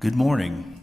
Good morning.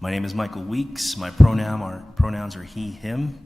My name is Michael Weeks. My pronouns are he, him,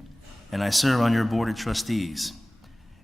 and I serve on your board of trustees.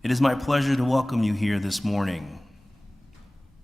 It is my pleasure to welcome you here this morning.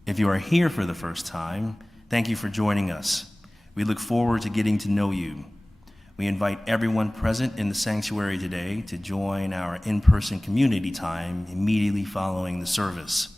If you are here for the first time, thank you for joining us. We look forward to getting to know you. We invite everyone present in the sanctuary today to join our in-person community time immediately following the service.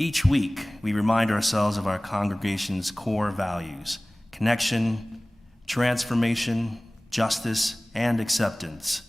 Each week, we remind ourselves of our congregation's core values: connection, transformation, justice, and acceptance.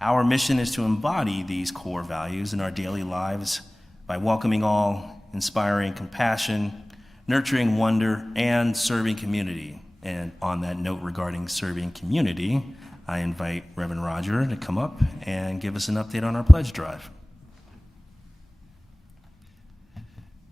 Our mission is to embody these core values in our daily lives by welcoming all, inspiring compassion, nurturing wonder, and serving community. And on that note regarding serving community, I invite Reverend Roger to come up and give us an update on our pledge drive.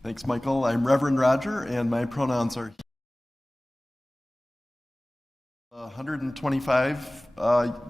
Thanks, Michael. I'm Reverend Roger, and my pronouns are he. 125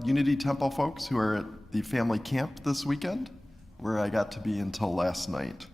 Unity Temple folks who are at the family camp this weekend, where I got to be until last night.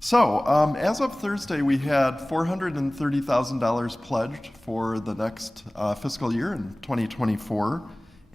So, as of Thursday, we had $430,000 pledged for the next fiscal year in 2024,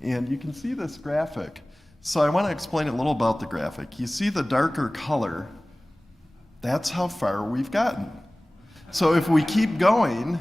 and you can see this graphic. So I want to explain a little about the graphic. You see the darker color. That's how far we've gotten. So if we keep going,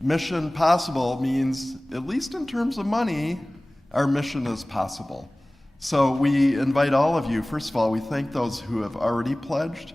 mission possible means, at least in terms of money, our mission is possible. So we invite all of you, first of all, we thank those who have already pledged,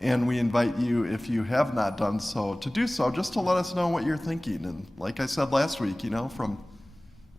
and we invite you, if you have not done so, to do so, just to let us know what you're thinking. And like I said last week, from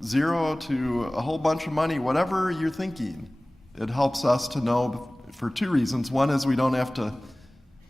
zero to a whole bunch of money, whatever you're thinking, it helps us to know for two reasons. One is we don't have to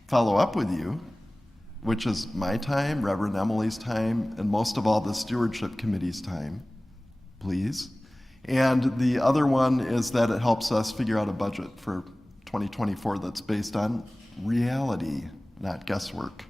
follow up with you, which is my time, Reverend Emily's time, and most of all the Stewardship Committee's time, please. And the other one is that it helps us figure out a budget for 2024 that's based on reality, not guesswork.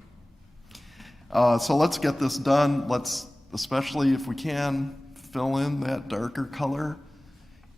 So let's get this done. Let's, especially if we can, fill in that darker color.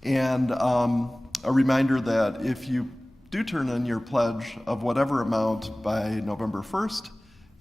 And a reminder that if you do turn in your pledge of whatever amount by November 1st,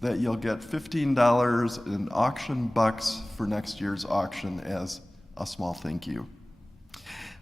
that you'll get $15 in auction bucks for next year's auction as a small thank you.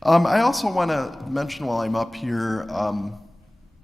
I also want to mention while I'm up here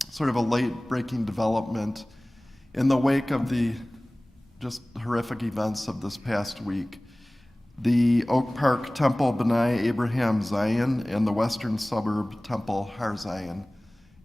sort of a late breaking development in the wake of the just horrific events of this past week. The Oak Park Temple B'nai Abraham Zion and the Western Suburb Temple Har Zion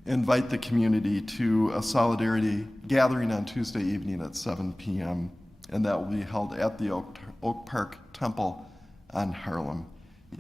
invite the community to a solidarity gathering on Tuesday evening at 7 p.m., and that will be held at the Oak Park Temple on Harlem.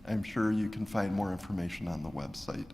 I'm sure you can find more information on the website.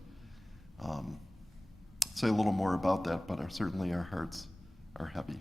Say a little more about that, but certainly our hearts are heavy.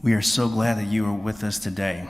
We are so glad that you are with us today.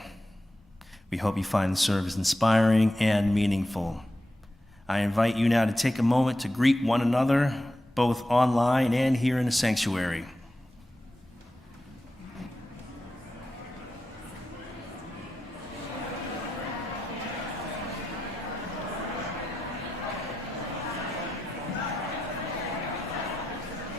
We hope you find the service inspiring and meaningful. I invite you now to take a moment to greet one another, both online and here in the sanctuary.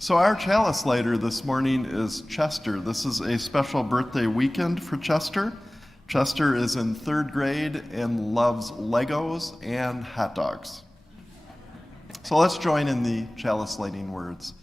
So our chalice lighter this morning is Chester. This is a special birthday weekend for Chester. Chester is in 3rd grade and loves Legos and hot dogs. So let's join in the chalice lighting words.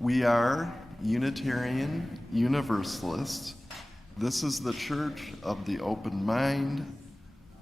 We are Unitarian Universalists. This is the church of the open mind,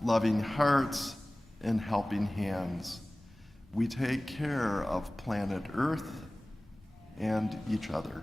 loving hearts, and helping hands. We take care of planet Earth and each other.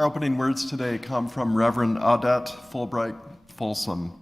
Our opening words today come from Reverend Audette Fulbright Folsom.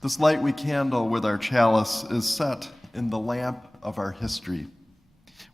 This light we kindle with our chalice is set in the lamp of our history.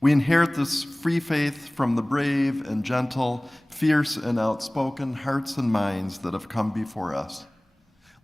We inherit this free faith from the brave and gentle, fierce and outspoken hearts and minds that have come before us.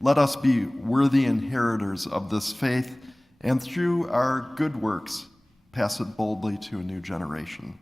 Let us be worthy inheritors of this faith, and through our good works, pass it boldly to a new generation.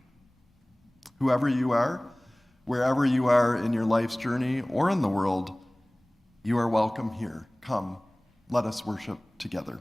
Whoever you are, wherever you are in your life's journey or in the world, you are welcome here. Come, let us worship together.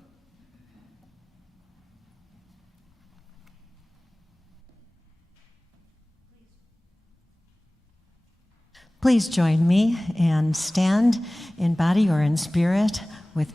Please join me and stand in body or in spirit with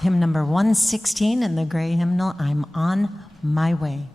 hymn number 116 in the gray hymnal, I'm on my way.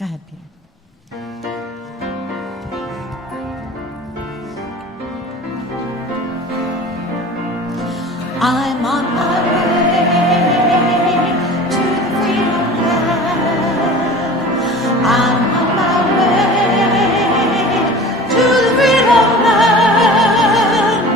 Go ahead, Peter. I'm on my way to the freedom land. I'm on my way to the freedom land.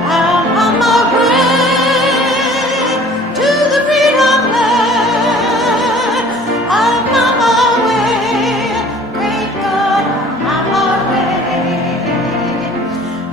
I'm on my way to the freedom land. I'm on my way, great God, I'm on my way.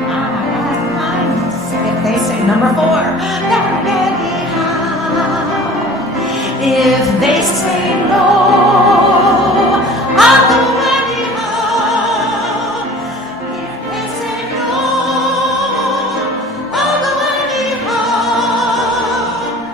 I ask mine, if they say number 4. If they say no, I'll go anyhow. If they say no, I'll go anyhow. I'm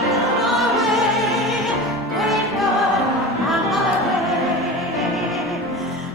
on my way, great God, I'm on my way.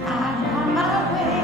I'm on my way,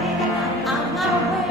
I'm on my way.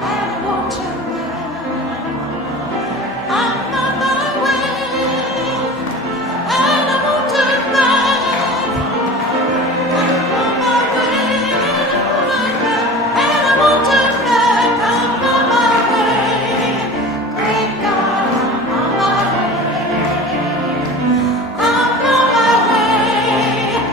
I won't turn back. I'm on my way.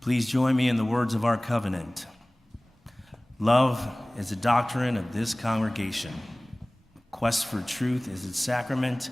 Please join me in the words of our covenant. Love is the doctrine of this congregation. Quest for truth is its sacrament,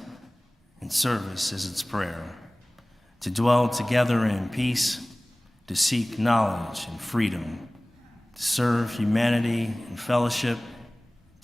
and service is its prayer. To dwell together in peace, to seek knowledge and freedom, to serve humanity and fellowship,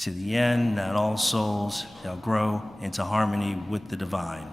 to the end that all souls shall grow into harmony with the divine.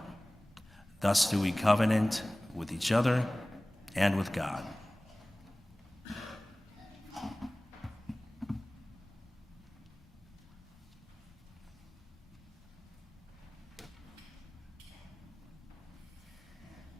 Thus do we covenant with each other and with God.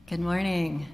Good morning.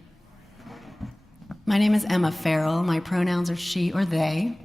My name is Emma Farrell. My pronouns are she or they.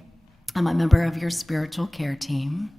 I'm a member of your spiritual care team.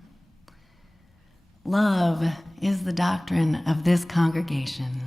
Love is the doctrine of this congregation,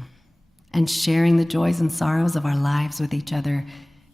and sharing the joys and sorrows of our lives with each other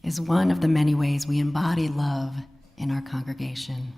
is one of the many ways we embody love in our congregation.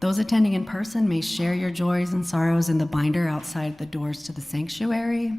Those attending in person may share your joys and sorrows in the binder outside the doors to the sanctuary.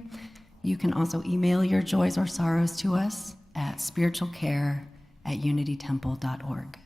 You can also email your joys or sorrows to us at spiritualcare@unitytemple.org.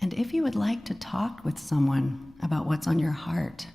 And if you would like to talk with someone about what's on your heart,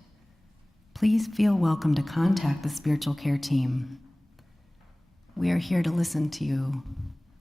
please feel welcome to contact the spiritual care team. We are here to listen to you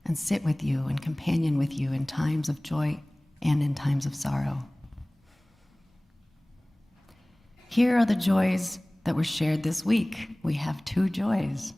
and sit with you and companion with you in times of joy and in times of sorrow. Here are the joys that were shared this week. We have 2 joys.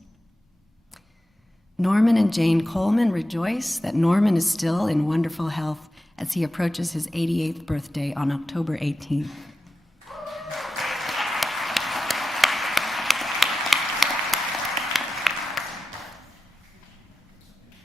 Norman and Jane Coleman rejoice that Norman is still in wonderful health as he approaches his 88th birthday on October 18th.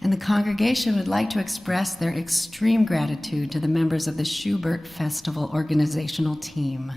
And the congregation would like to express their extreme gratitude to the members of the Schubert Festival organizational team: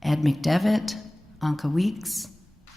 Ed McDevitt, Anka Weeks,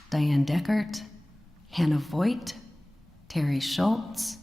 Diane Deckert, Hannah Voigt, Terry Schultz,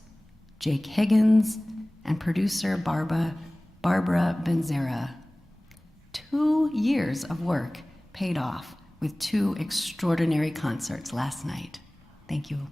Jake Higgins, and producer Barbara Benzera. 2 years of work paid off with 2 extraordinary concerts last night. Thank you.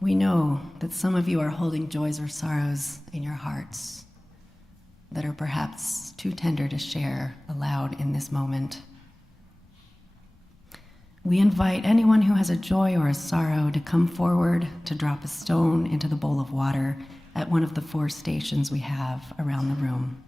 We know that some of you are holding joys or sorrows in your hearts that are perhaps too tender to share aloud in this moment. We invite anyone who has a joy or a sorrow to come forward to drop a stone into the bowl of water at one of the 4 stations we have around the room.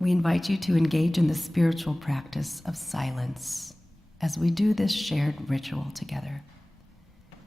We invite you to engage in the spiritual practice of silence as we do this shared ritual together.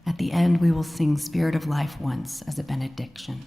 At the end, we will sing Spirit of Life once as a benediction.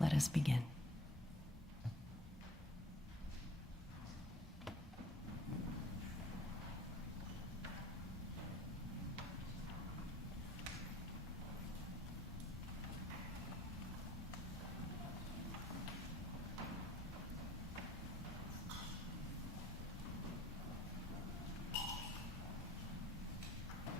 Let us begin.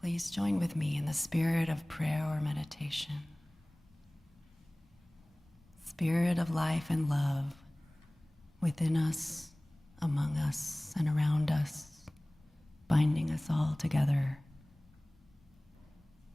Please join with me in the spirit of prayer or meditation. Spirit of life and love within us, among us, and around us, binding us all together.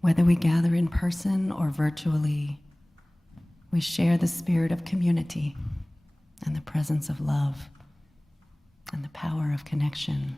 Whether we gather in person or virtually, we share the spirit of community and the presence of love and the power of connection.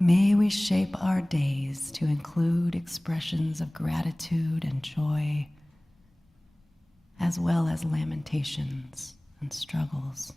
May we shape our days to include expressions of gratitude and joy, as well as lamentations and struggles.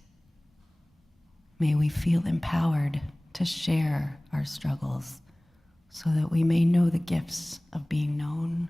May we feel empowered to share our struggles so that we may know the gifts of being known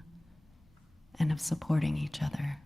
and of supporting each other.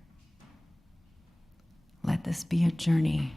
Let this be a journey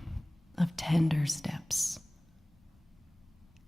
of tender steps.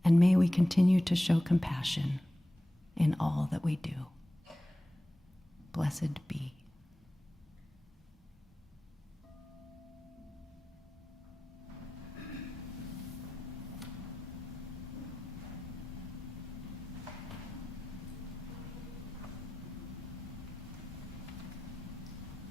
And may we continue to show compassion in all that we do. Blessed be.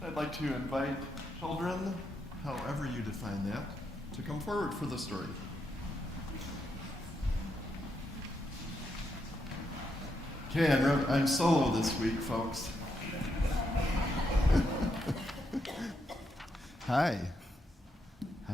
Let I'd like to invite children, however you define that, to come forward for the story. Okay, I'm solo this week, folks. Hi.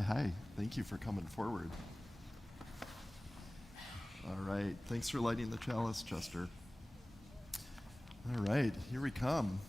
Hi. Thank you for coming forward. All right. Thanks for lighting the chalice, Chester. All right, here we come.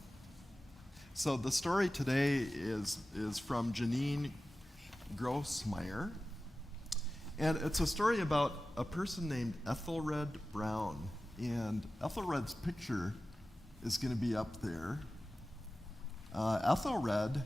So the story today is from Janine Grossmeyer. And it's a story about a person named Ethelred Brown. And Ethelred's picture is going to be up there. Ethelred,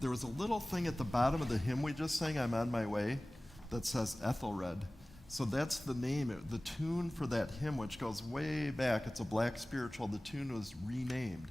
there was a little thing at the bottom of the hymn we just sang, I'm on my way, that says Ethelred. So that's the name, the tune for that hymn, which goes way back. It's a black spiritual. The tune was renamed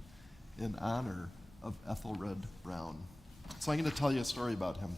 in honor of Ethelred Brown. So I'm going to tell you a story about him.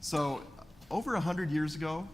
So over 100 years ago,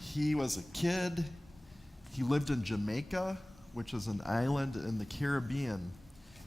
he was a kid. He lived in Jamaica, which is an island in the Caribbean.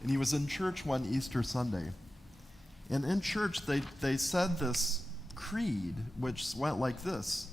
And he was in church one Easter Sunday. And in church, they said this creed, which went like this.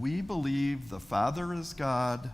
We believe the Father is God,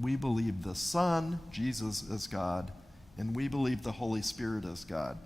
we believe the Son, Jesus, is God, and we believe the Holy Spirit is God.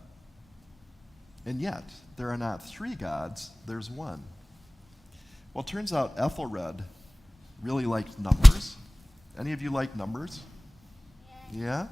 And yet, there are not three gods, there's one. Well, it turns out Ethelred really liked numbers. Any of you like numbers? Yeah?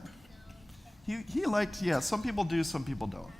He liked, yeah, some people do, some people don't.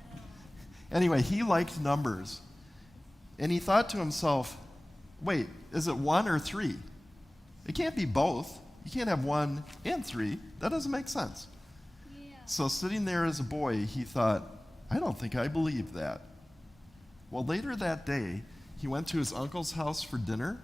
Anyway, he liked numbers. And he thought to himself, wait, is it one or three? It can't be both. You can't have one and three. That doesn't make sense. Yeah. So sitting there as a boy, he thought, I don't think I believe that. Well, later that day, he went to his uncle's house for dinner,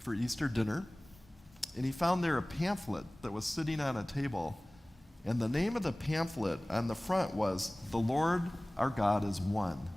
for Easter dinner, and he found there a pamphlet that was sitting on a table. And the name of the pamphlet on the front was, The Lord our God is one.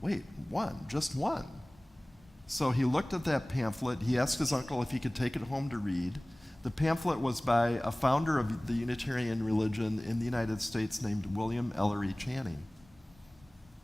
Wait, one, just one. So he looked at that pamphlet. He asked his uncle if he could take it home to read. The pamphlet was by a founder of the Unitarian religion in the United States named William Ellery Channing.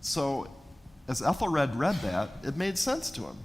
So as Ethelred read that, it made sense to him.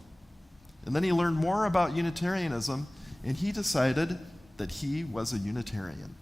And then he learned more about Unitarianism, and he decided that he was a Unitarian.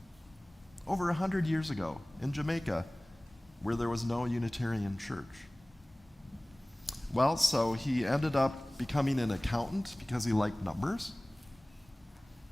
Over 100 years ago in Jamaica, where there was no Unitarian church. Well, so he ended up becoming an accountant because he liked numbers.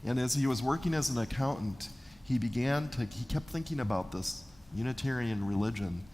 And as he was working as an accountant, he kept thinking about this Unitarian religion,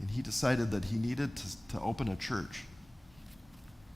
and he decided that he needed to open a church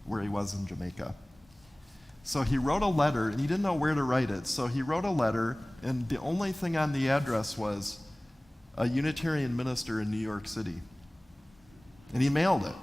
where he was in Jamaica. So he wrote a letter, and he didn't know where to write it. So he wrote a letter, and the only thing on the address was a Unitarian minister in New York City. And he mailed it.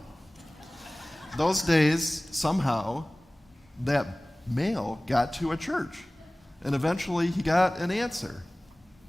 Those days, somehow, that mail got to a church. And eventually he got an answer.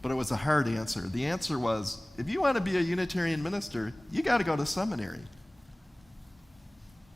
But it was a hard answer. The answer was, if you want to be a Unitarian minister, you got to go to seminary.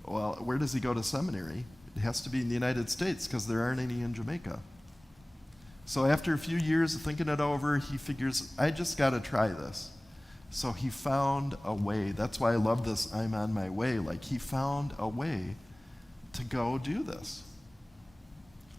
Well, where does he go to seminary? It has to be in the United States because there aren't any in Jamaica. So after a few years of thinking it over, he figures, I just got to try this. So he found a way. That's why I love this, I'm on my way. Like, he found a way to go do this.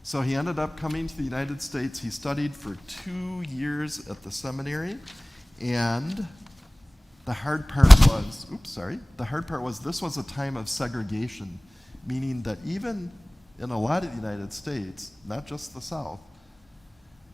So he ended up coming to the United States. He studied for 2 years at the seminary. And the hard part was this was a time of segregation, meaning that even in a lot of the United States, not just the South,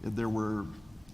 there were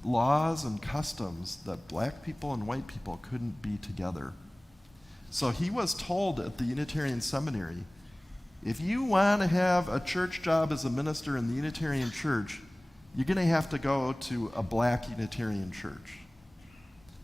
laws and customs that black people and white people couldn't be together. So he was told at the Unitarian Seminary, if you want to have a church job as a minister in the Unitarian Church, you're going to have to go to a black Unitarian church.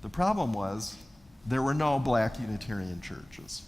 The problem was there were no black Unitarian churches.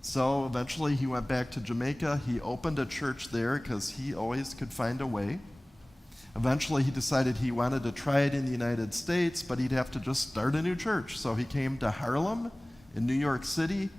So eventually he went back to Jamaica. He opened a church there because he always could find a way. Eventually he decided he wanted to try it in the United States, but he'd have to just start a new church. So he came to Harlem in New York City,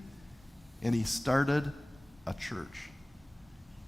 and he started a church.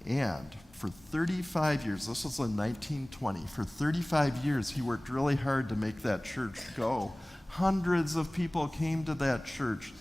And for 35 years, this was in 1920, for 35 years he worked really hard to make that church go. Hundreds of people came to that church.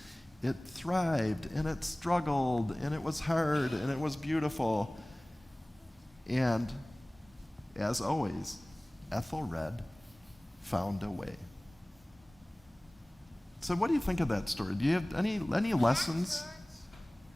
It thrived, and it struggled, and it was hard, and it was beautiful. And, as always, Ethelred found a way. So what do you think of that story? Do you have any lessons?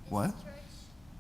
What?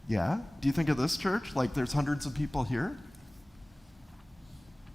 Yeah? Do you think of this church? Like there's hundreds of people here?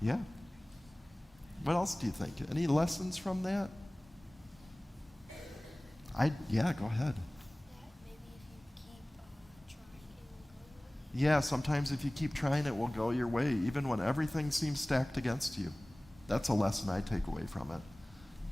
Yeah. What else do you think? Any lessons from that? Yeah, go ahead. Maybe if you keep trying, it will go your way. Yeah, sometimes if you keep trying, it will go your way, even when everything seems stacked against you. That's a lesson I take away from it.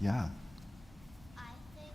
Yeah. I think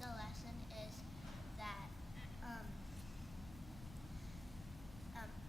the lesson is that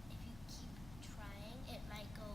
if you keep trying, it might go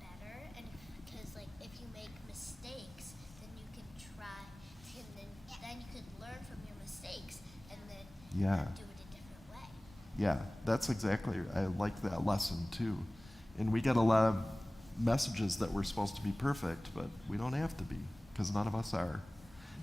better. And because if you make mistakes, then you can try, then you could learn from your mistakes, and then Yeah. do it a different way. Yeah, that's exactly, I like that lesson too. And we get a lot of messages that we're supposed to be perfect, but we don't have to be, because none of us are.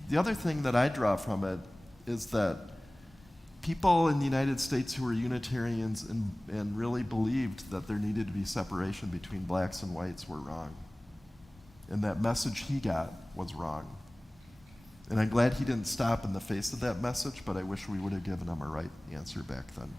The other thing that I draw from it is that people in the United States who were Unitarians and really believed that there needed to be separation between blacks and whites were wrong. And that message he got was wrong. And I'm glad he didn't stop in the face of that message, but I wish we would have given him a right answer back then.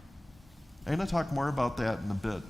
I'm going to talk more about that in a bit.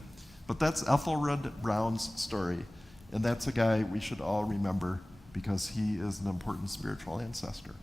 But that's Ethelred Brown's story, and that's a guy we should all remember because he is an important spiritual ancestor.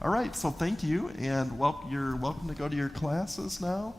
All right, so thank you, and you're welcome to go to your classes now,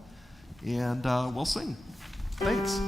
and we'll sing. Thanks.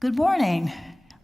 Good morning.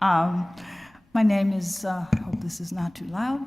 My name is, I hope this is not too loud,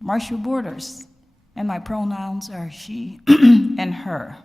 Marcia Borders, and my pronouns are she and her.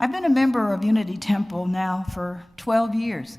I've been a member of Unity Temple now for 12 years,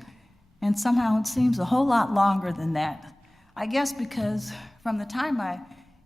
and somehow it seems a whole lot longer than that. I guess because from the time I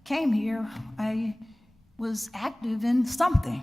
came here, I was active in something.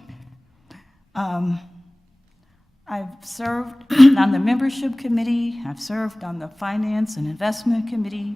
I've served on the membership committee, I've served on the finance and investment committee,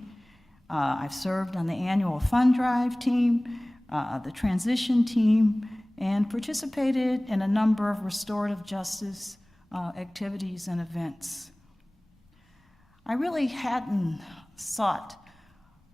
I've served on the annual fund drive team, the transition team, and participated in a number of restorative justice activities and events. I really hadn't sought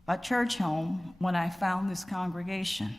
a church home when I found this congregation.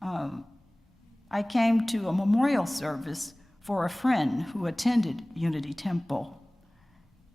I came to a memorial service for a friend who attended Unity Temple.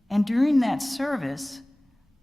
And during that service,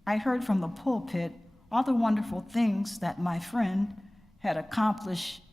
I heard from the pulpit all the wonderful things that my friend had accomplished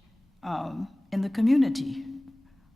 in the community.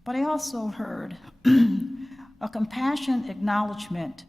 But I also heard a compassionate acknowledgement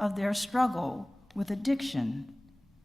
of their struggle with addiction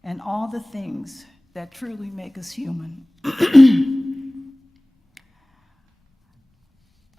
and all the things that truly make us human.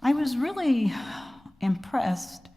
I was really impressed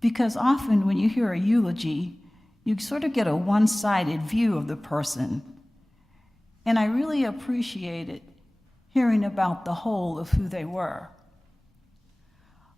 because often when you hear a eulogy, you sort of get a one-sided view of the person. And I really appreciated hearing about the whole of who they were.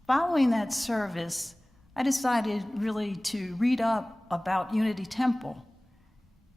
Following that service, I decided really to read up about Unity Temple,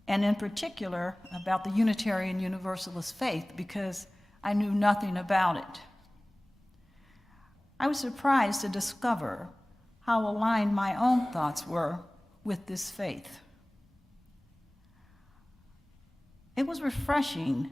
and in particular about the Unitarian Universalist faith, because I knew nothing about it. I was surprised to discover how aligned my own thoughts were with this faith. It was refreshing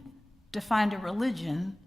to find a religion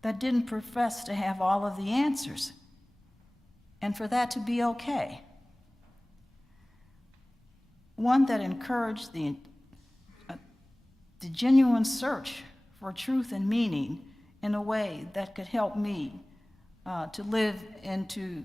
that didn't profess to have all of the answers, and for that to be okay. One that encouraged the genuine search for truth and meaning in a way that could help me to live into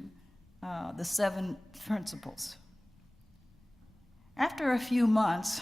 the 7 principles. After a few months,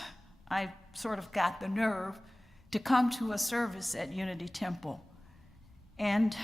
I sort of got the nerve to come to a service at Unity Temple. And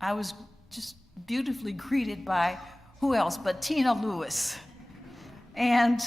I was just beautifully greeted by who else but Tina Lewis. And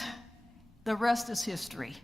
the rest is history.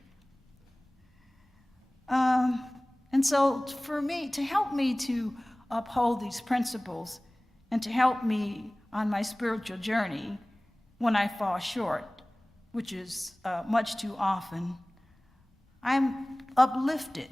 And so for me, to help me to uphold these principles and to help me on my spiritual journey when I fall short, which is much too often, I'm uplifted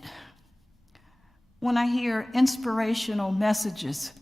when I hear inspirational messages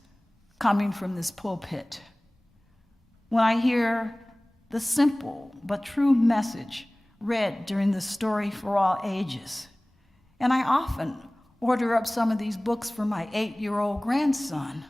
coming from this pulpit, when I hear the simple but true message read during the Story for All Ages. And I often order up some of these books for my 8-year-old grandson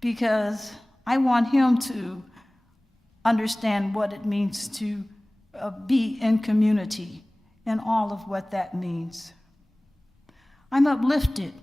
because I want him to understand what it means to be in community and all of what that means. I'm uplifted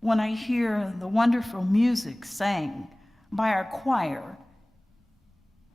when I hear the wonderful music sang by our choir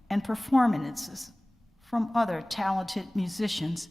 and performances from other talented musicians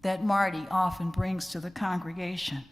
that Marty often brings to the congregation.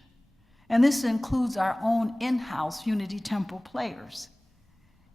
And this includes our own in-house Unity Temple players.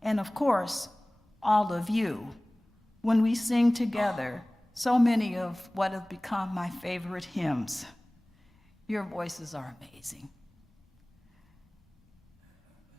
And of course, all of you, when we sing together so many of what have become my favorite hymns. Your voices are amazing.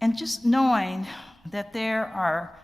And just knowing that there are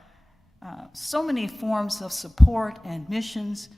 so many forms of support and missions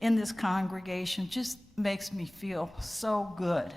in this congregation just makes me feel so good.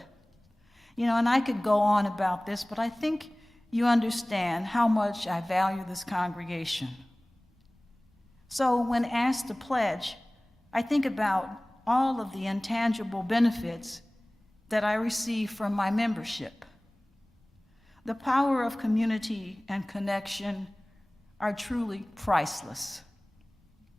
You know, and I could go on about this, but I think you understand how much I value this congregation. So when asked to pledge, I think about all of the intangible benefits that I receive from my membership. The power of community and connection are truly priceless.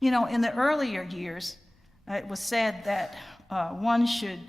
You know, in the earlier years, it was said that one should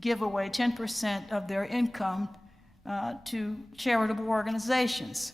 give away 10% of their income to charitable organizations,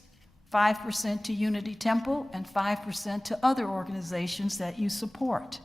5% to Unity Temple, and 5% to other organizations that you support.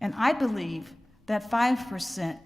And I believe that 5%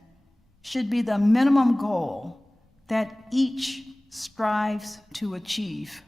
should be the minimum goal that each strives to achieve.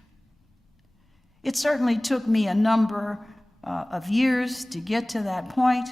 It certainly took me a number of years to get to that point,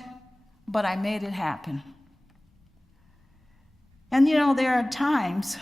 but I made it happen. And you know, there are times,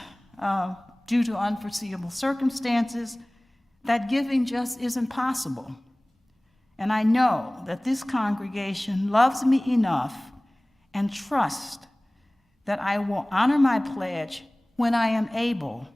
due to unforeseeable circumstances, that giving just isn't possible. And I know that this congregation loves me enough and trusts that I will honor my pledge when I am able.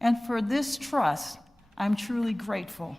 And for this trust, I'm truly grateful.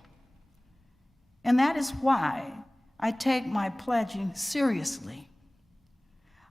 And that is why I take my pledging seriously.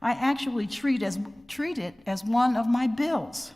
I actually treat it as one of my bills.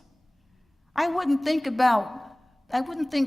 I wouldn't think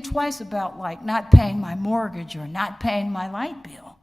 twice about like not paying my mortgage or not paying my light bill,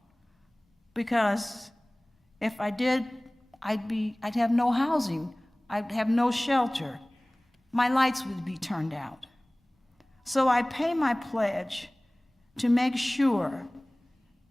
because if I did, I'd have no housing, I'd have no shelter, my lights would be turned out. So I pay my pledge to make sure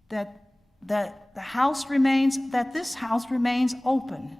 that this house remains open,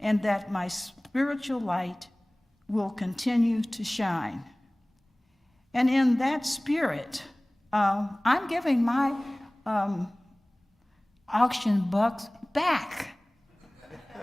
and that my spiritual light will continue to shine. And in that spirit, I'm giving my auction bucks back,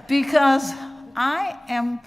because I'm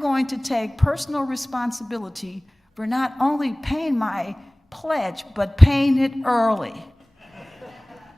going to take personal responsibility for not only paying my pledge, but paying it early.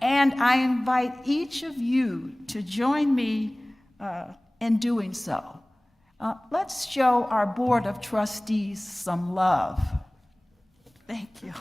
And I invite each of you to join me in doing so. Let's show our Board of Trustees some love. Thank you.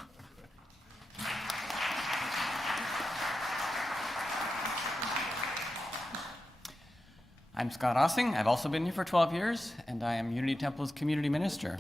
I'm Scott Ossing. I've also been here for 12 years, and I am Unity Temple's community minister.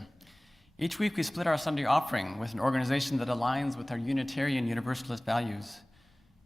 Each week we split our Sunday offering with an organization that aligns with our Unitarian Universalist values.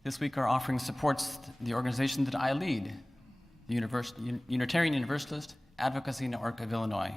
This week our offering supports the organization that I lead, the Unitarian Universalist Advocacy Network of Illinois.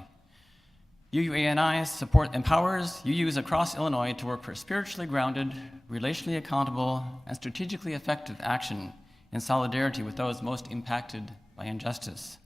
UUANI support empowers UUs across Illinois to work for spiritually grounded, relationally accountable, and strategically effective action in solidarity with those most impacted by injustice.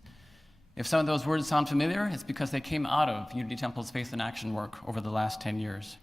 If some of those words sound familiar, it's because they came out of Unity Temple's Faith in Action work over the last 10 years.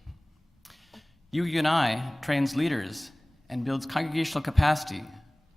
UUNI trains leaders and builds congregational capacity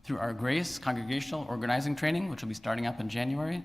through our Grace Congregational Organizing Training, which will be starting up in January,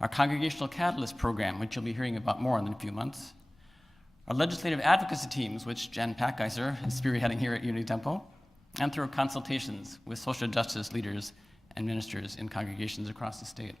our Congregational Catalyst program, which you'll be hearing about more in a few months, our legislative advocacy teams, which Jen Packgeiser is spearheading here at Unity Temple, and through consultations with social justice leaders and ministers in congregations across the state.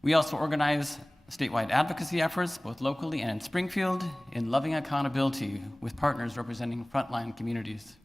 We also organize statewide advocacy efforts, both locally and in Springfield, in loving accountability with partners representing frontline communities.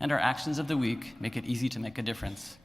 And our actions of the week make it easy to make a difference.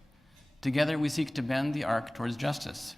Together, we seek to bend the arc towards justice.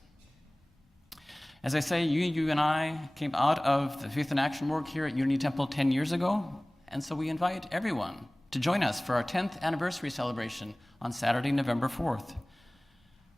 As I say, you and I came out of the Faith in Action work here at Unity Temple 10 years ago, and so we invite everyone to join us for our 10th anniversary celebration on Saturday, November 4th.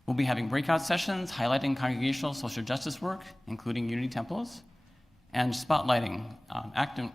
We'll be having breakout sessions highlighting congregational social justice work, including Unity Temples, and spotlighting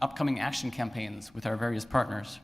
upcoming action campaigns with our various partners.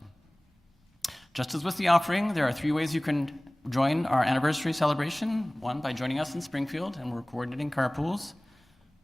Just as with the offering, there are 3 ways you can join our anniversary celebration. 1, by joining us in Springfield, and we're coordinating carpools.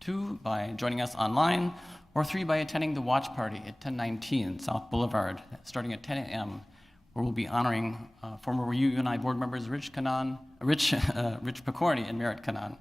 2, by joining us online. Or 3, by attending the watch party at 1019 South Boulevard, starting at 10 a.m., where we'll be honoring former UUNI board members Rich Picorni and Merritt Kanan.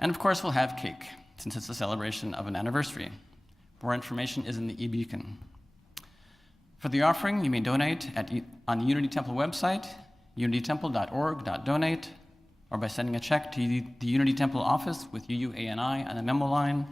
And of course, we'll have cake, since it's a celebration of an anniversary. More information is in the e-beacon. For the offering, you may donate on the Unity Temple website, unitytemple.org.donate, or by sending a check to the Unity Temple office with UUANI on the memo line,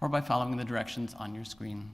or by following the directions on your screen.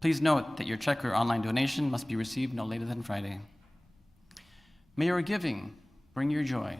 Please note that your check or online donation must be received no later than Friday. May your giving bring your joy,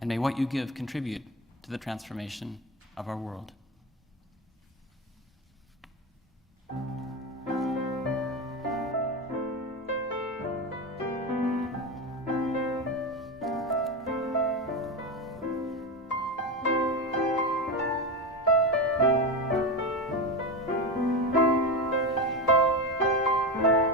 and may what you give contribute to the transformation of our world.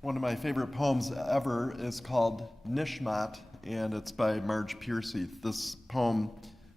One of my favorite poems ever is called Nishmat, and it's by Marge Piercy. This poem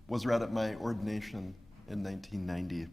was read at my ordination in 1990.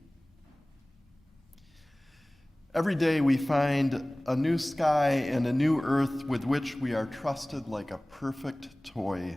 Every day we find a new sky and a new earth with which we are trusted like a perfect toy.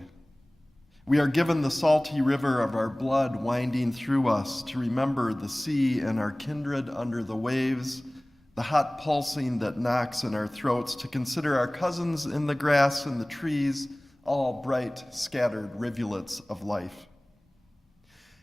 We are given the salty river of our blood winding through us to remember the sea and our kindred under the waves, the hot pulsing that knocks in our throats, to consider our cousins in the grass and the trees, all bright, scattered rivulets of life.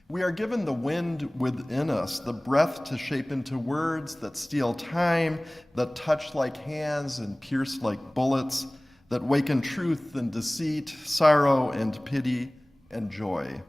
We are given the wind within us, the breath to shape into words that steal time, that touch like hands and pierce like bullets, that waken truth and deceit, sorrow and pity and joy,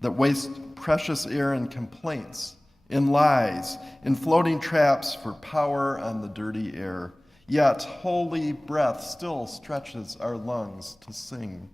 that waste precious air in complaints, in lies, in floating traps for power on the dirty air. Yet holy breath still stretches our lungs to sing.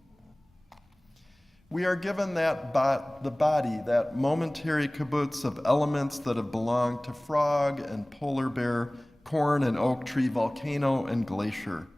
We are given the body, that momentary kibbutz of elements that have belonged to frog and polar bear, corn and oak tree, volcano and glacier.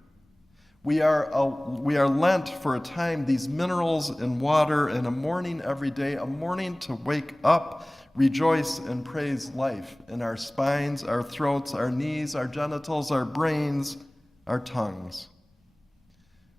We are lent for a time these minerals and water, and a morning every day, a morning to wake up, rejoice and praise life in our spines, our throats, our knees, our genitals, our brains, our tongues.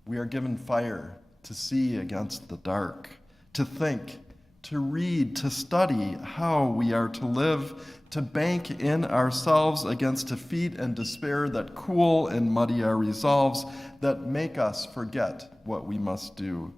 We are given fire to see against the dark, to think, to read, to study how we are to live, to bank in ourselves against defeat and despair that cool and muddy our resolves, that make us forget what we must do.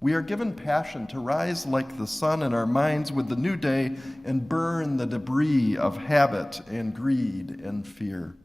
We are given passion to rise like the sun in our minds with the new day and burn the debris of habit and greed and fear.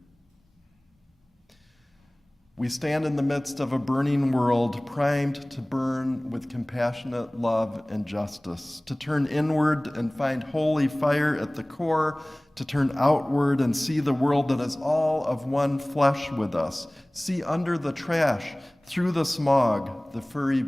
We stand in the midst of a burning world, primed to burn with compassionate love and justice, to turn inward and find holy fire at the core, to turn outward and see the world that is all of one flesh with us, see under the trash, through the smog, the furry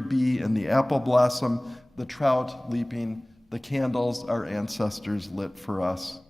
bee and the apple blossom, the trout leaping, the candles our ancestors lit for us.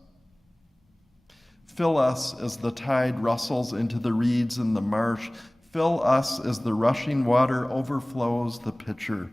Fill us as the tide rustles into the reeds in the marsh. Fill us as the rushing water overflows the pitcher.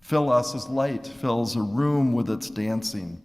Fill us as light fills a room with its dancing.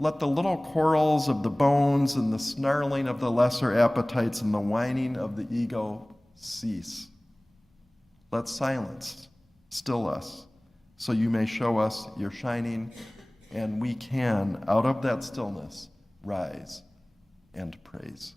Let the little quarrels of the bones and the snarling of the lesser appetites and the whining of the ego cease. Let silence still us, so you may show us your shining, and we can, out of that stillness, rise and praise.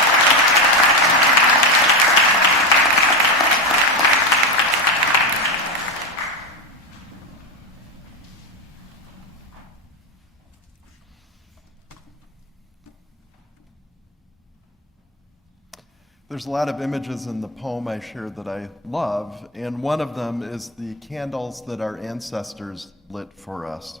There's a lot of images in the poem I shared that I love, and one of them is the candles that our ancestors lit for us.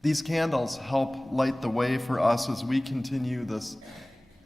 These candles help light the way for us as we continue this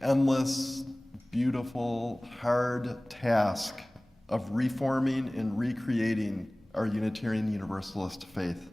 endless, beautiful, hard task of reforming and recreating our Unitarian Universalist faith.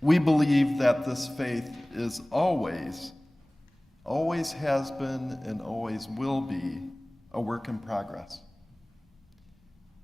We believe that this faith is always has been, and always will be a work in progress.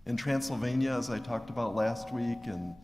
In Transylvania, as I talked about last week, in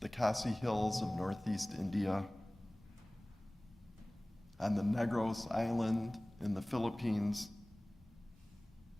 the Khasi Hills of northeast India, on the Negros Island in the Philippines,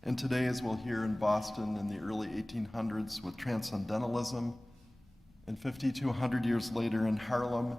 and today, as we'll hear in Boston in the early 1800s with Transcendentalism, and 50 to 100 years later in Harlem,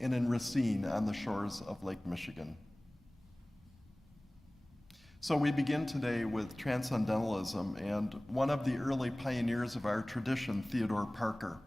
and in Racine on the shores of Lake Michigan. So we begin today with Transcendentalism, and one of the early pioneers of our tradition, Theodore Parker.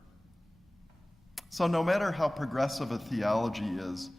So no matter how progressive a theology is,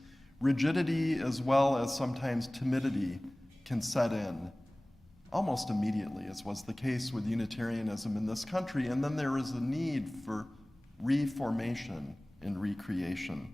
rigidity as well as sometimes timidity can set in almost immediately, as was the case with Unitarianism in this country, and then there is a need for reformation and recreation.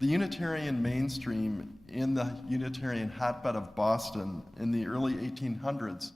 The Unitarian mainstream in the Unitarian hotbed of Boston in the early 1800s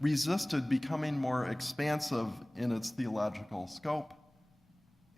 resisted becoming more expansive in its theological scope,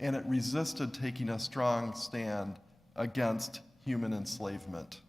and it resisted taking a strong stand against human enslavement.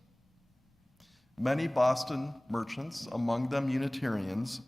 Many Boston merchants, among them Unitarians,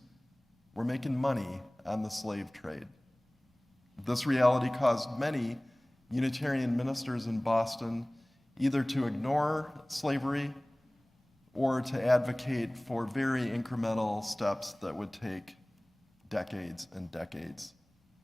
were making money on the slave trade. This reality caused many Unitarian ministers in Boston either to ignore slavery or to advocate for very incremental steps that would take decades and decades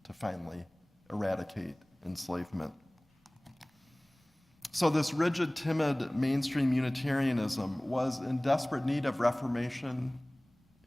to finally eradicate enslavement. So this rigid, timid mainstream Unitarianism was in desperate need of reformation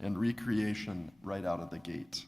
and recreation right out of the gate.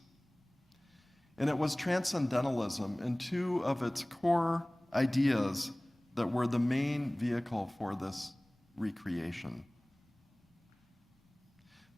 And it was Transcendentalism and two of its core ideas that were the main vehicle for this recreation.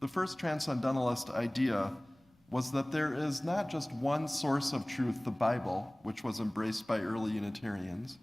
The first Transcendentalist idea was that there is not just one source of truth, the Bible, which was embraced by early Unitarians,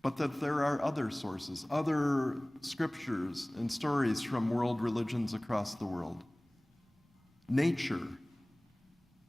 but that there are other sources, other scriptures and stories from world religions across the world. Nature,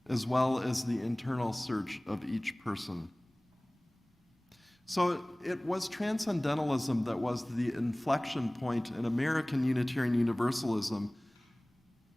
as well as the internal search of each person. So it was Transcendentalism that was the inflection point in American Unitarian Universalism,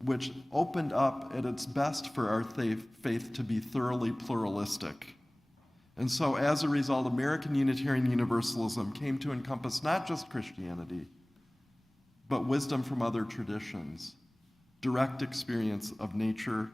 which opened up at its best for our faith to be thoroughly pluralistic. And so as a result, American Unitarian Universalism came to encompass not just Christianity, but wisdom from other traditions, direct experience of nature,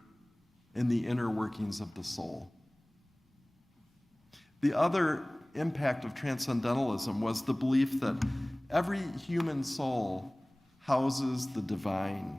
and the inner workings of the soul. The other impact of Transcendentalism was the belief that every human soul houses the divine.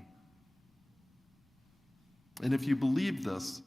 And if you believe this,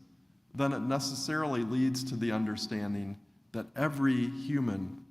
then it necessarily leads to the understanding that every human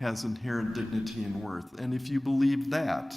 has inherent dignity and worth. And if you believe that,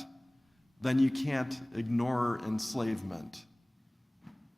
then you can't ignore enslavement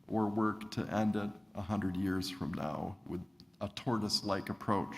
or work to end it 100 years from now with a tortoise-like approach.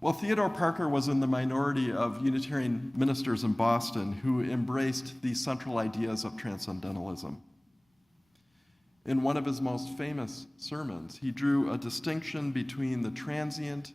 Well, Theodore Parker was in the minority of Unitarian ministers in Boston who embraced these central ideas of Transcendentalism. In one of his most famous sermons, he drew a distinction between the transient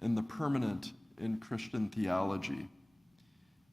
and the permanent in Christian theology.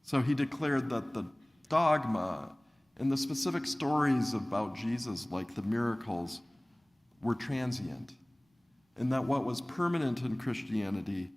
So he declared that the dogma and the specific stories about Jesus, like the miracles, were transient, and that what was permanent in Christianity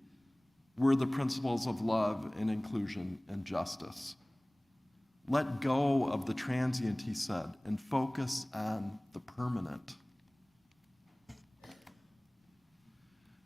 were the principles of love and inclusion and justice. Let go of the transient, he said, and focus on the permanent.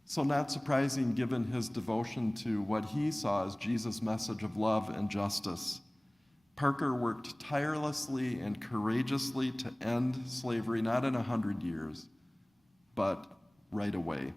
So not surprising given his devotion to what he saw as Jesus' message of love and justice, Parker worked tirelessly and courageously to end slavery, not in 100 years, but right away.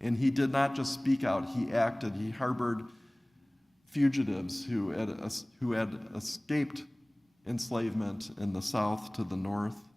And he did not just speak out, he acted. He harbored fugitives who had escaped enslavement in the South to the North,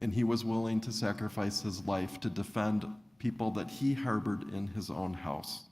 and he was willing to sacrifice his life to defend people that he harbored in his own house.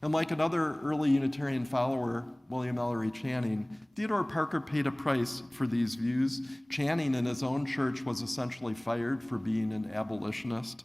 And like another early Unitarian follower, William Ellery Channing, Theodore Parker paid a price for these views. Channing in his own church was essentially fired for being an abolitionist.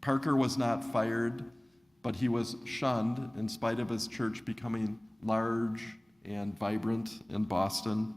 Parker was not fired, but he was shunned in spite of his church becoming large and vibrant in Boston.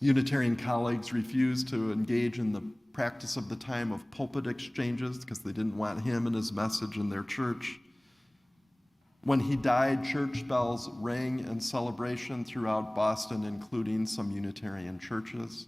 Unitarian colleagues refused to engage in the practice of the time of pulpit exchanges because they didn't want him and his message in their church. When he died, church bells rang in celebration throughout Boston, including some Unitarian churches.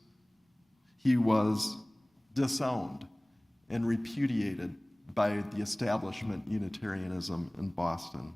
He was disowned and repudiated by the establishment Unitarianism in Boston.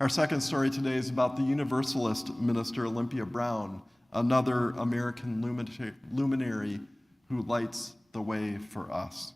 Our second story today is about the Universalist minister Olympia Brown, another American luminary who lights the way for us.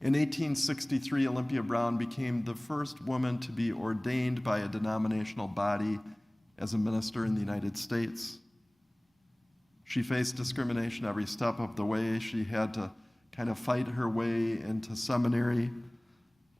In 1863, Olympia Brown became the first woman to be ordained by a denominational body as a minister in the United States. She faced discrimination every step of the way. She had to kind of fight her way into seminary.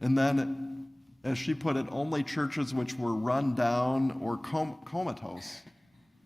And then, as she put it, only churches which were run down or comatose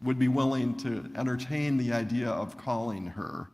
would be willing to entertain the idea of calling her.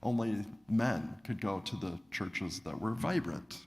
Only men could go to the churches that were vibrant.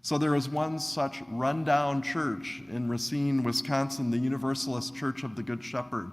So there was one such rundown church in Racine, Wisconsin, the Universalist Church of the Good Shepherd,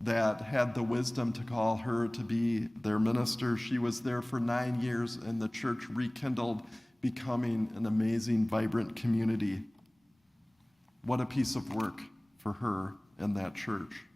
that had the wisdom to call her to be their minister. She was there for 9 years, and the church rekindled, becoming an amazing, vibrant community. What a piece of work for her and that church.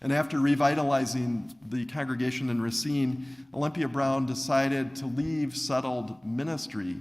And after revitalizing the congregation in Racine, Olympia Brown decided to leave settled ministry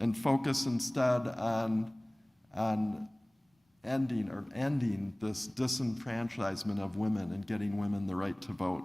and focus instead on ending this disenfranchisement of women and getting women the right to vote.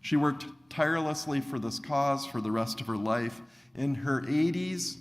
She worked tirelessly for this cause for the rest of her life. In her 80s,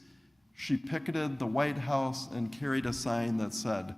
she picketed the White House and carried a sign that said,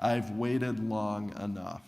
"I've waited long enough."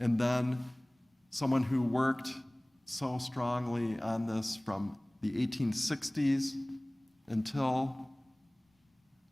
And then someone who worked so strongly on this from the 1860s until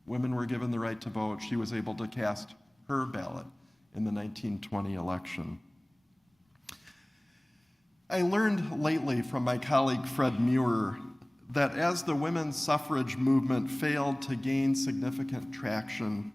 women were given the right to vote, she was able to cast her ballot in the 1920 election. I learned lately from my colleague Fred Muir that as the women's suffrage movement failed to gain significant traction,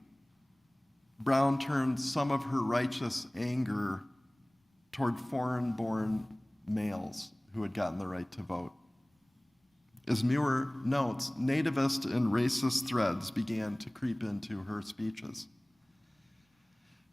Brown turned some of her righteous anger toward foreign-born males who had gotten the right to vote. As Muir notes, nativist and racist threads began to creep into her speeches.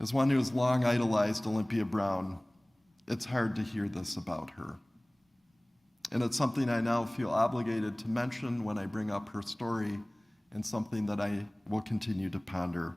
As one who has long idolized Olympia Brown, it's hard to hear this about her. And it's something I now feel obligated to mention when I bring up her story, and something that I will continue to ponder.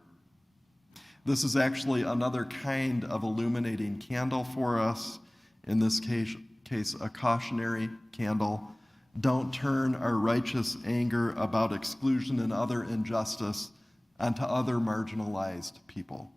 This is actually another kind of illuminating candle for us, in this case a cautionary candle. Don't turn our righteous anger about exclusion and other injustice onto other marginalized people.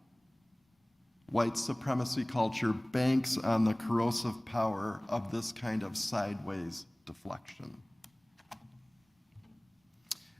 White supremacy culture banks on the corrosive power of this kind of sideways deflection.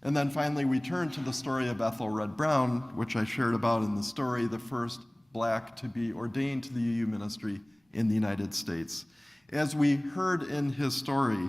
And then finally, we turn to the story of Ethel Red Brown, which I shared about in the story, the first black to be ordained to the UU ministry in the United States. As we heard in his story,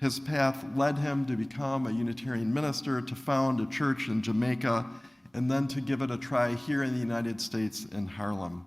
his path led him to become a Unitarian minister, to found a church in Jamaica, and then to give it a try here in the United States in Harlem.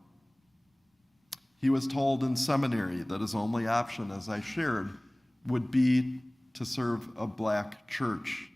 He was told in seminary that his only option, as I shared, would be to serve a black church.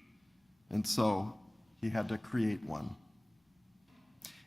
And so he had to create one.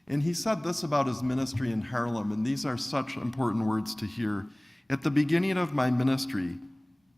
And he said this about his ministry in Harlem, and these are such important words to hear. At the beginning of my ministry,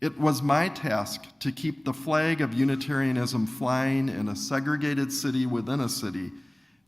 it was my task to keep the flag of Unitarianism flying in a segregated city within a city,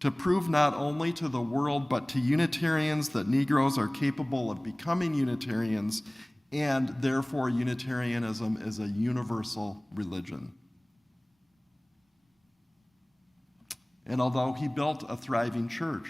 to prove not only to the world but to Unitarians that Negroes are capable of becoming Unitarians and therefore Unitarianism is a universal religion. And although he built a thriving church,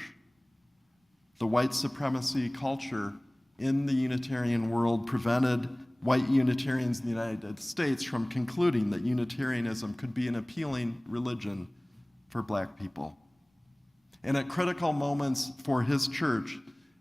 the white supremacy culture in the Unitarian world prevented white Unitarians in the United States from concluding that Unitarianism could be an appealing religion for black people. And at critical moments for his church,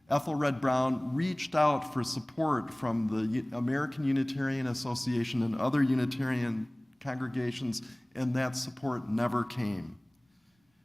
Ethelred Brown reached out for support from the American Unitarian Association and other Unitarian congregations, and that support never came.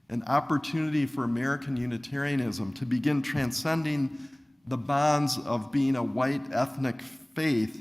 An opportunity for American Unitarianism to begin transcending the bonds of being a white ethnic faith,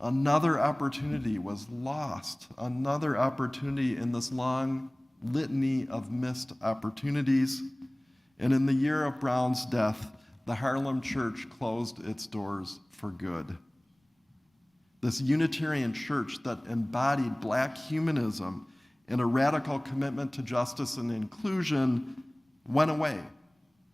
another opportunity was lost. Another opportunity in this long litany of missed opportunities. And in the year of Brown's death, the Harlem Church closed its doors for good. This Unitarian church that embodied black humanism and a radical commitment to justice and inclusion went away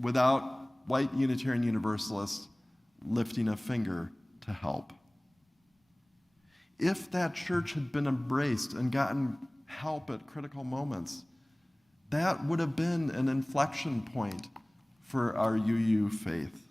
without white Unitarian Universalists lifting a finger to help. If that church had been embraced and gotten help at critical moments, that would have been an inflection point for our UU faith.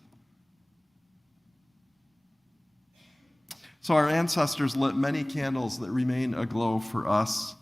So our ancestors lit many candles that remain aglow for us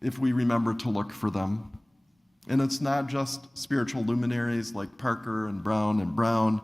if we remember to look for them. And it's not just spiritual luminaries like Parker and Brown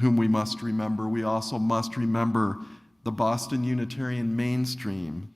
whom we must remember. We also must remember the Boston Unitarian mainstream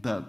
that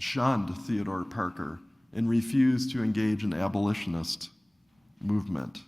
shunned Theodore Parker and refused to engage in abolitionist movement.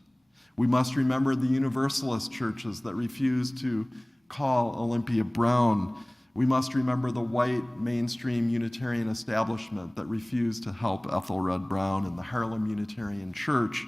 We must remember the Universalist churches that refused to call Olympia Brown. We must remember the white mainstream Unitarian establishment that refused to help Ethelred Brown and the Harlem Unitarian Church.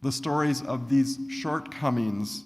The stories of these shortcomings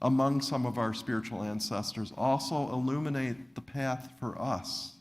among some of our spiritual ancestors also illuminate the path for us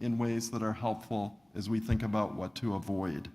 in ways that are helpful as we think about what to avoid.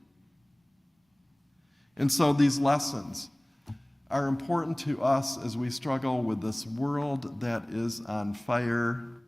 And so these lessons are important to us as we struggle with this world that is on fire.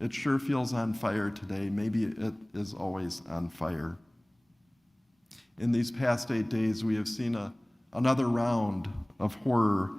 It sure feels on fire today. Maybe it is always on fire. In these past 8 days, we have seen another round of horror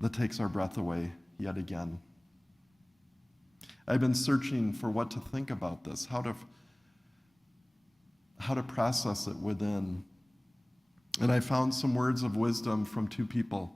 that takes our breath away yet again. I've been searching for what to think about this, how to process it within. And I found some words of wisdom from two people.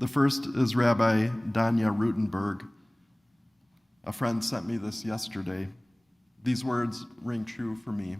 The first is Rabbi Danya Ruttenberg. A friend sent me this yesterday. These words ring true for me.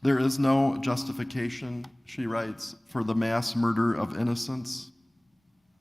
There is no justification, she writes, for the mass murder of innocents.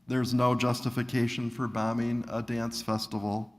There's no justification for bombing a dance festival,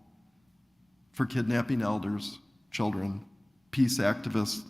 for kidnapping elders, children, peace activists,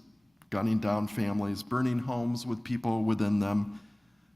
gunning down families, burning homes with people within them.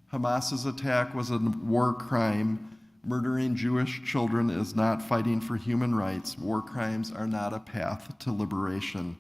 Hamas's attack was a war crime. Murdering Jewish children is not fighting for human rights. War crimes are not a path to liberation.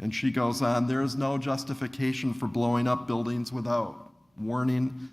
And she goes on, there is no justification for blowing up buildings without warning,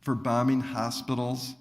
for bombing hospitals,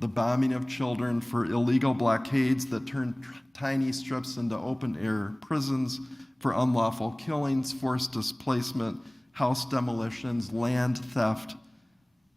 the bombing of children, for illegal blockades that turn tiny strips into open-air prisons, for unlawful killings, forced displacement, house demolitions, land theft,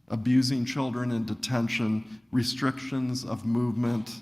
abusing children in detention, restrictions of movement,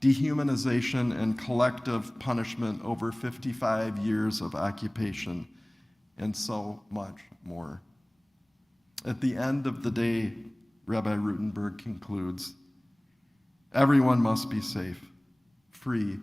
dehumanization, and collective punishment over 55 years of occupation, and so much more. At the end of the day, Rabbi Ruttenberg concludes, everyone must be safe, free,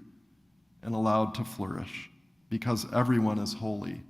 and allowed to flourish, because everyone is holy,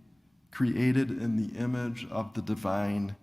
created in the image of the divine.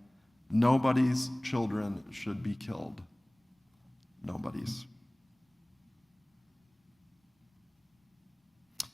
Nobody's children should be killed. Nobody's.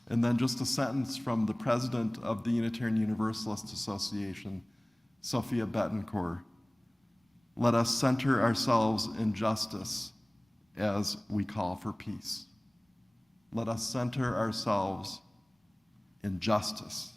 And then just a sentence from the president of the Unitarian Universalist Association, Sophia Bettencourt. Let us center ourselves in justice as we call for peace. Let us center ourselves in justice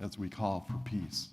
as we call for peace.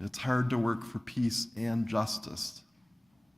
It's hard to work for peace and justice,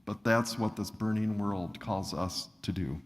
but that's what this burning world calls us to do.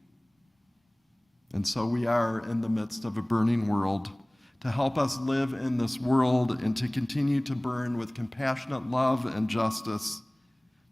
And so we are in the midst of a burning world. To help us live in this world and to continue to burn with compassionate love and justice,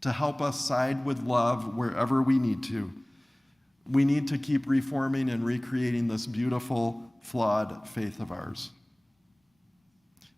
to help us side with love wherever we need to keep reforming and recreating this beautiful, flawed faith of ours.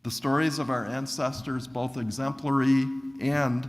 The stories of our ancestors, both exemplary and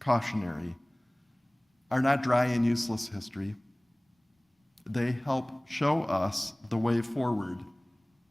cautionary, are not dry and useless history. They help show us the way forward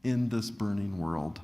in this burning world.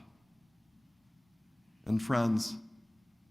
And friends,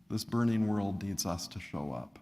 this burning world needs us to show up.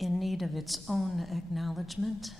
In need of its own acknowledgement,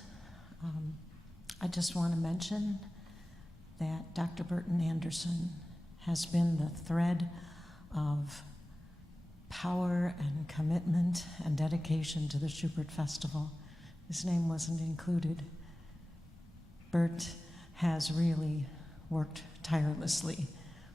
I just want to mention that Dr. Burton Anderson has been the thread of power and commitment and dedication to the Schubert Festival. His name wasn't included. Bert has really worked tirelessly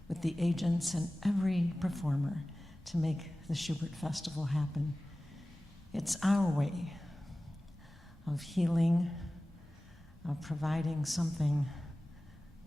with the agents and every performer to make the Schubert Festival happen. It's our way of healing, of providing something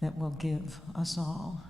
that will give us all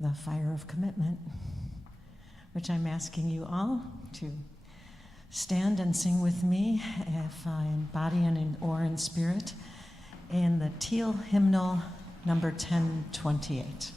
the fire of commitment, which I'm asking you all to stand and sing with me, if in body and or in spirit, in the Teal hymnal number 1028.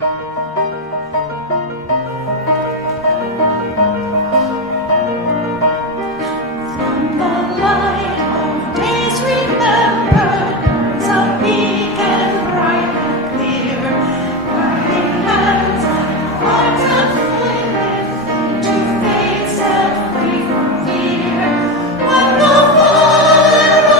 Our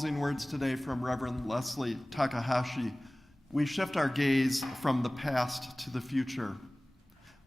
closing words today from Reverend Leslie Takahashi, we shift our gaze from the past to the future.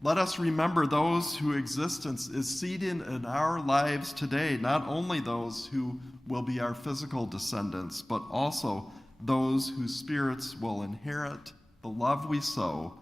Let us remember those whose existence is seeded in our lives today, not only those who will be our physical descendants, but also those whose spirits will inherit the love we sow,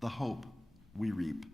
the hope we reap.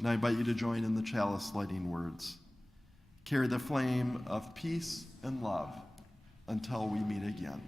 And I invite you to join in the chalice lighting words. Carry the flame of peace and love until we meet again.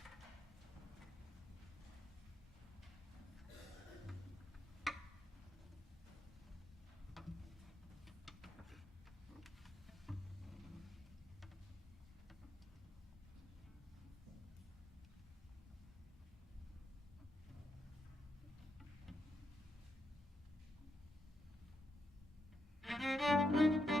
Thank you.